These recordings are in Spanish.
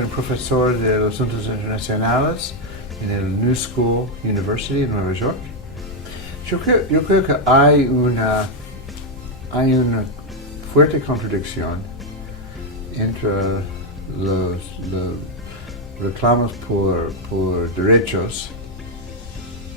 soy un profesor de los asuntos internacionales en el New School University en Nueva York. Yo creo que hay una fuerte contradicción entre los reclamos por derechos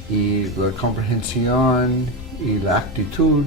y la comprensión y la actitud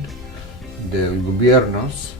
de los gobiernos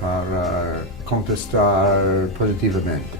para contestar positivamente.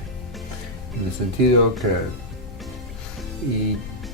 En el sentido que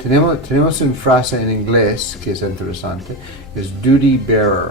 tenemos una frase en inglés que es interesante, es duty bearer.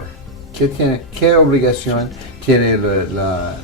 ¿Qué obligación tiene la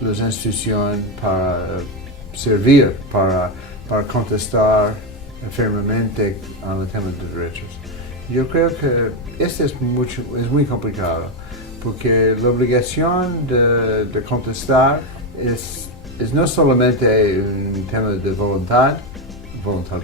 institución para servir, para contestar firmemente a los temas de derechos? Yo creo que este es muy complicado, porque la obligación de contestar es no solamente un tema de voluntad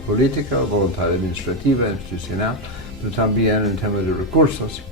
política, voluntad administrativa, institucional, pero también un tema de recursos.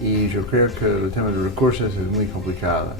Y yo creo que el tema de recursos es muy complicado,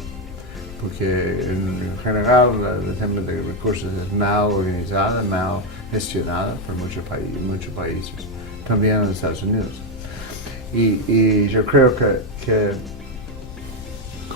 porque en general el tema de recursos es mal organizado, mal gestionado por muchos países, también en Estados Unidos. Y yo creo que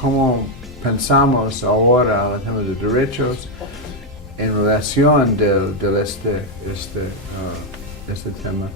como pensamos ahora el tema de derechos en relación de este tema,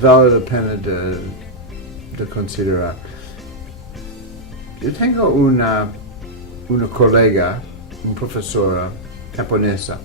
vale la pena de considerar. Yo tengo una colega, una profesora japonesa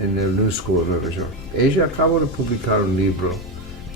en el New School de Nueva York. Ella acaba de publicar un libro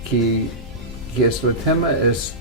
que el tema es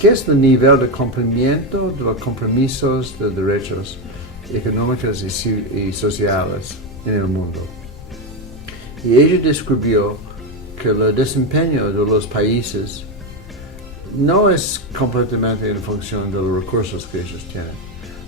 ¿qué es el nivel de cumplimiento de los compromisos de derechos económicos y sociales en el mundo? Y ella describió que el desempeño de los países no es completamente en función de los recursos que ellos tienen.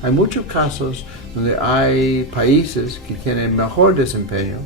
Hay muchos casos donde hay países que tienen mejor desempeño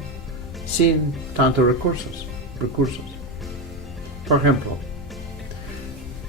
sin tantos recursos. Por ejemplo,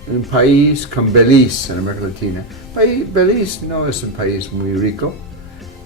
un país como Belice en América Latina. Belice no es un país muy rico,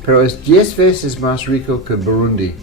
pero es 10 veces más rico que Burundi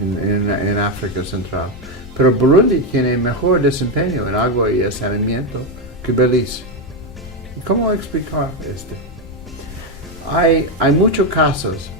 en África Central. Pero Burundi tiene mejor desempeño en agua y saneamiento que Belice. ¿Cómo explicar esto? Hay muchos casos,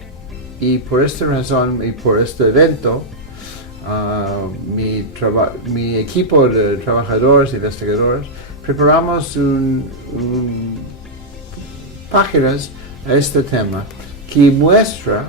y por esta razón y por este evento, mi equipo de trabajadores e investigadores preparamos páginas a este tema que muestra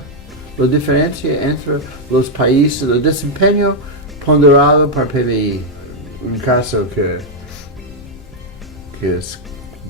la diferencia entre los países, el desempeño ponderado por PBI. Un caso que es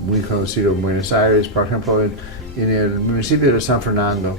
muy conocido en Buenos Aires, por ejemplo, en el municipio de San Fernando,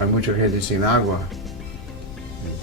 hay mucha gente sin agua.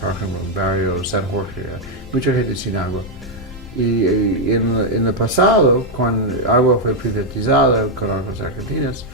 Por ejemplo, en el barrio San Jorge, mucha gente sin agua. Y en el pasado, cuando el agua fue privatizada con Aguas Argentinas,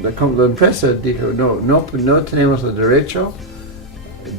la empresa dijo, no tenemos el derecho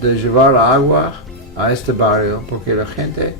de llevar agua a este barrio porque la gente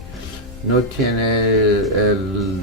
no tiene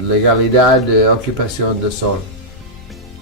legalidad de ocupación del sol.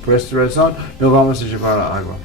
Por esta razón, no vamos a llevar agua.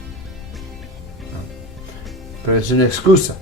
Pero es una excusa.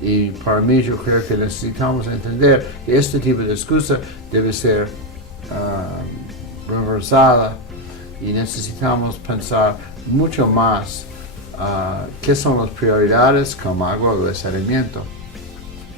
Y para mí yo creo que necesitamos entender que este tipo de excusa debe ser reversada y necesitamos pensar mucho más qué son las prioridades como agua y saneamiento.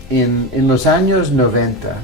En los años 90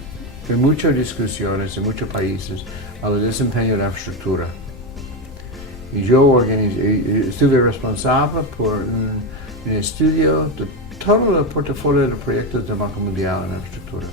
hay muchas discusiones en muchos países al desempeño de la infraestructura. Y yo estuve responsable por un estudio de todo el portafolio de proyectos del Banco Mundial en la infraestructura.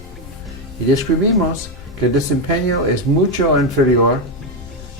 Y describimos que el desempeño es mucho inferior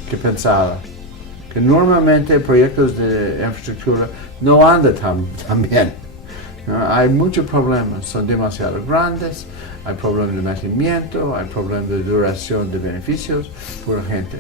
que pensaba, que normalmente proyectos de infraestructura no andan tan bien. ¿No? Hay muchos problemas, son demasiado grandes, hay problemas de mantenimiento, hay problemas de duración de beneficios por la gente.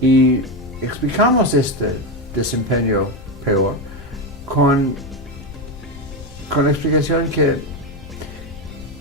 Y explicamos este desempeño peor con la explicación que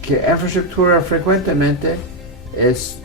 infraestructura frecuentemente es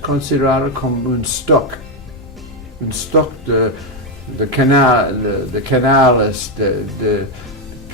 considerada como un stock un stock de canales, de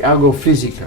algo físico.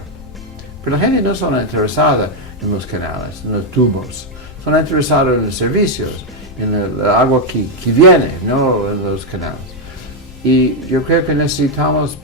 Pero la gente no son interesada en los canales, en los tubos, son interesados en los servicios, en el agua que viene, no en los canales. Y yo creo que necesitamos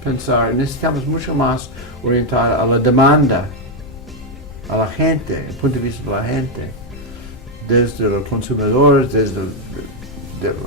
mucho más orientar a la demanda, a la gente, el punto de vista de la gente, desde los consumidores, desde los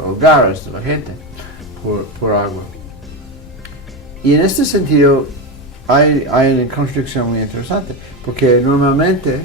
hogares de la gente, por agua. Y en este sentido hay una construcción muy interesante, porque normalmente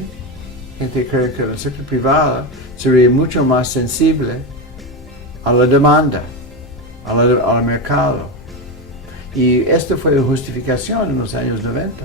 gente cree que el sector privado sería mucho más sensible a la demanda, al mercado. Y esta fue la justificación en los años 90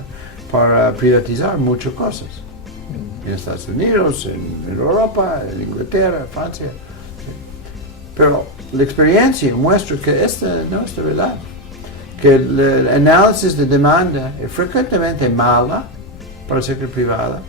para privatizar muchas cosas. En Estados Unidos, en Europa, en Inglaterra, Francia. Pero la experiencia muestra que esta no es la verdad. Que el análisis de demanda es frecuentemente mala para el sector privado.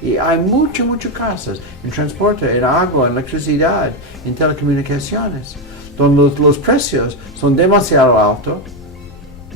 Y hay muchos casos en transporte, en agua, en electricidad, en telecomunicaciones, donde los precios son demasiado altos,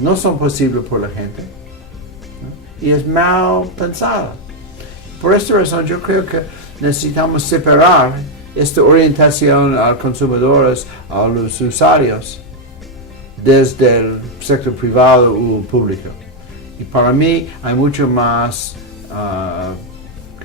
no son posibles por la gente, ¿no? Y es mal pensado. Por esta razón yo creo que necesitamos separar esta orientación a los consumidores, a los usuarios, desde el sector privado o público. Y para mí hay mucho más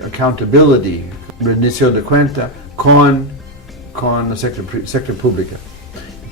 accountability, rendición de cuenta con el sector público.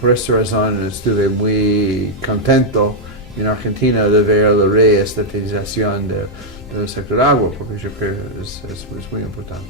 Por esta razón estuve muy contento en Argentina de ver la reestatización del sector agua, porque yo creo que es muy importante.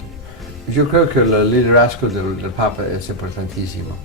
Yo creo que el liderazgo del Papa es importantísimo.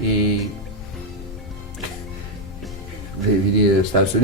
Y viví en Estados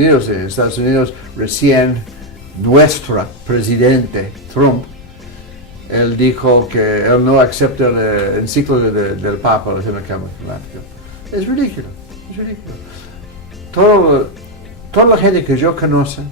Unidos recién nuestro presidente Trump, él dijo que él no acepta el encíclica del Papa en el cambio climático. Es ridículo. Toda la gente que yo conozco,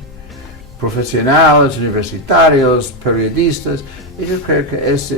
profesionales, universitarios, periodistas, yo creo que es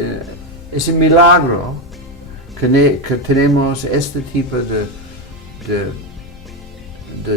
un milagro que tenemos este tipo de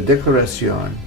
declaración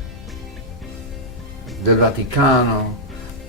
del Vaticano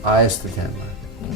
a este tema.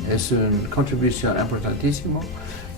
Es una contribución importantísima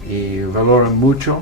y valoro mucho.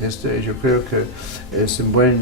Yo creo que es una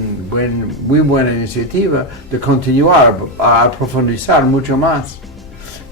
muy buena iniciativa de continuar a profundizar mucho más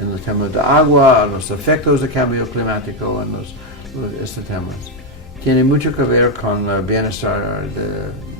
en los temas de agua, en los efectos del cambio climático, en estos temas. Tiene mucho que ver con el bienestar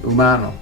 humano.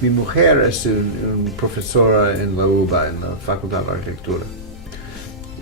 Mi mujer es una profesora en la UBA, en la Facultad de Arquitectura.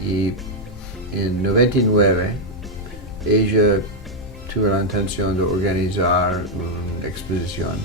Y en 99 ella tuvo la intención de organizar una exposición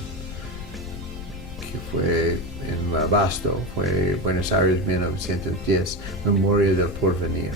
que fue en Abasto, fue Buenos Aires 1910, Memoria del Porvenir.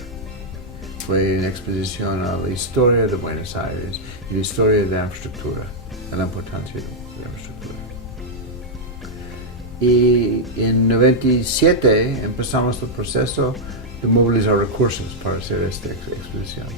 Fue una exposición a la historia de Buenos Aires y la historia de la infraestructura, de la importancia de la infraestructura. Y en 97 empezamos el proceso de movilizar recursos para hacer esta exposición.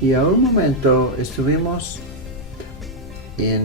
Y a un momento estuvimos en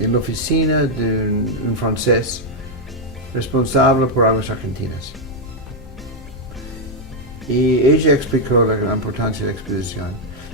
la oficina de un francés responsable por aguas argentinas. Y ella explicó la importancia de la exposición.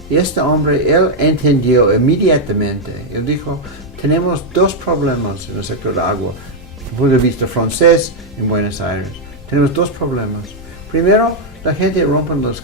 Y este hombre, él entendió inmediatamente. Él dijo, tenemos dos problemas en el sector de agua. Desde el punto de vista francés en Buenos Aires. Tenemos dos problemas. Primero, la gente rompe los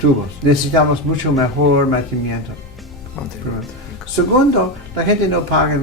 tubos. Necesitamos mucho mejor mantenimiento. Segundo, la gente no paga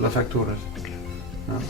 las facturas, ¿no?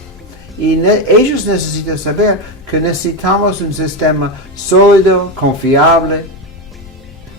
Y ellos necesitan saber que necesitamos un sistema sólido, confiable,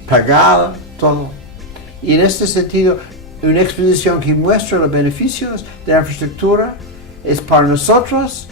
pagado, todo. Y en este sentido, una exposición que muestra los beneficios de la infraestructura es para nosotros,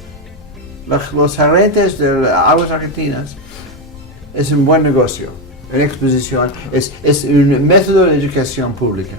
los gerentes de las aguas argentinas, es un buen negocio. Una exposición es un método de educación pública.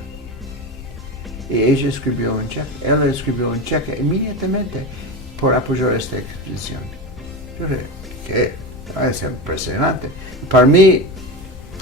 Y ella escribió un cheque, él escribió un cheque inmediatamente por apoyar esta exposición. Yo creo que es impresionante. Para mí,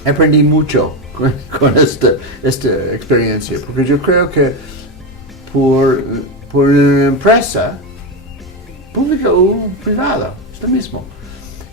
aprendí mucho con esta experiencia, porque yo creo que por una empresa pública o privada, es lo mismo,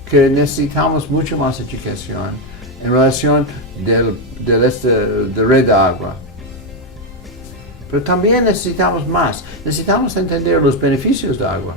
que necesitamos mucho más educación en relación de red de agua. Pero también necesitamos más, necesitamos entender los beneficios de agua,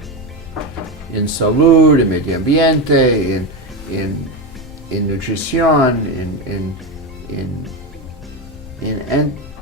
en salud, en medio ambiente, en nutrición,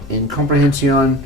en comprensión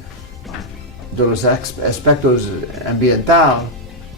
de los aspectos ambientales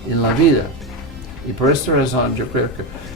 en la vida. Y por esta razón yo creo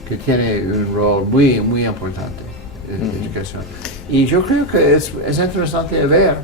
que tiene un rol muy importante en la educación. Y yo creo que es interesante ver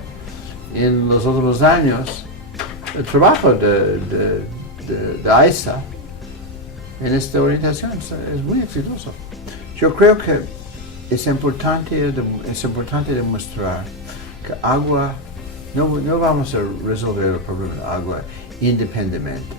en los últimos años el trabajo de AISA en esta orientación. Es muy exitoso. Yo creo que es importante demostrar que agua, no vamos a resolver el problema de agua independientemente.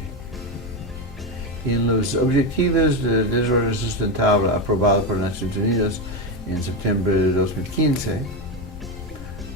En los Objetivos de Desarrollo Sustentable aprobados por Naciones Unidas en septiembre de 2015,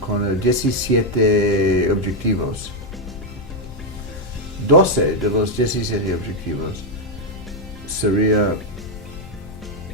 con 17 objetivos, 12 de los 17 objetivos sería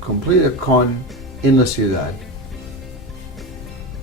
cumplida en la ciudad.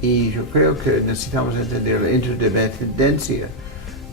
Y yo creo que necesitamos entender la interdependencia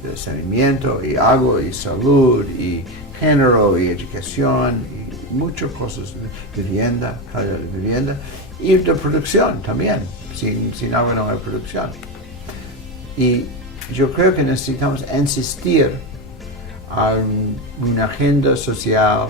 de saneamiento y agua y salud y género y educación y muchas cosas, vivienda, calidad de vivienda y de producción también. Sin agua no hay producción. Y yo creo que necesitamos insistir en una agenda social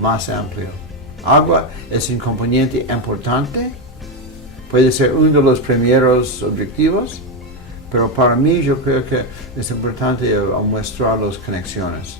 más amplia. Agua es un componente importante, puede ser uno de los primeros objetivos, pero para mí yo creo que es importante mostrar las conexiones,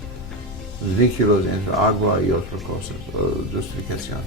los vínculos entre agua y otras cosas, justificación.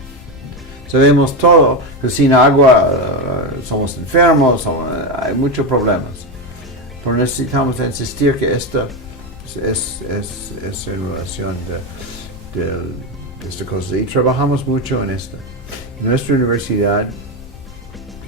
Sabemos todo que sin agua somos enfermos, hay muchos problemas, pero necesitamos insistir que esto es en relación de esta cosa, y trabajamos mucho en esto. En nuestra universidad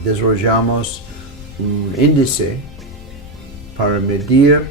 desarrollamos un índice para medir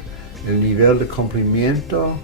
el nivel de cumplimiento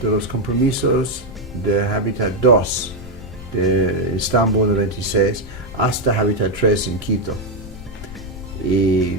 de los compromisos de Hábitat 2 de Estambul de 26 hasta Hábitat 3 en Quito. Y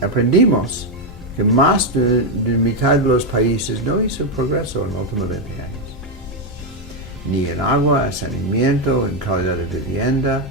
aprendimos que más de mitad de los países no hizo progreso en los últimos 20 años. Ni en agua, saneamiento, en calidad de vivienda,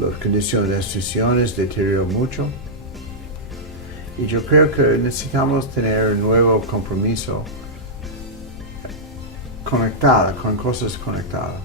las condiciones de instituciones deterioran mucho. Y yo creo que necesitamos tener un nuevo compromiso conectada, con cosas conectadas.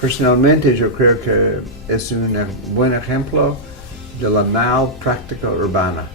Personalmente yo creo que es un buen ejemplo de la mal práctica urbana,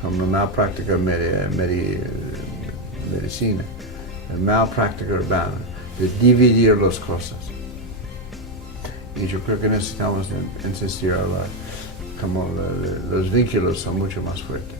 como la mal práctica medicina, la mal práctica urbana, de dividir las cosas. Y yo creo que necesitamos insistir los vínculos son mucho más fuertes.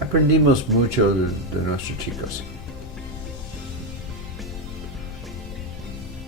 Aprendimos mucho de nuestros chicos.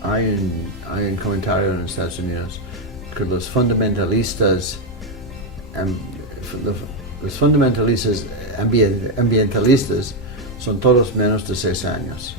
Hay un comentario en Estados Unidos que los fundamentalistas ambientalistas son todos menos de 6 años.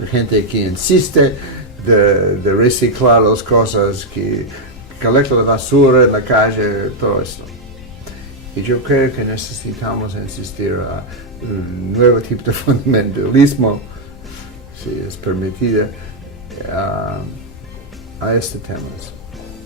La gente que insiste de reciclar las cosas, que colecta la basura en la calle, todo esto. Y yo creo que necesitamos insistir a un nuevo tipo de fundamentalismo, si es permitida, a este tema.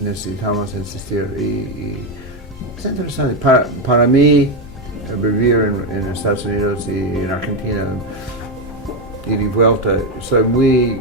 Necesitamos insistir y es interesante. Para mí, vivir en Estados Unidos y en Argentina, ir y vuelta, soy muy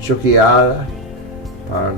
choqueada por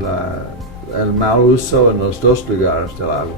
el mal uso en los dos lugares del agua.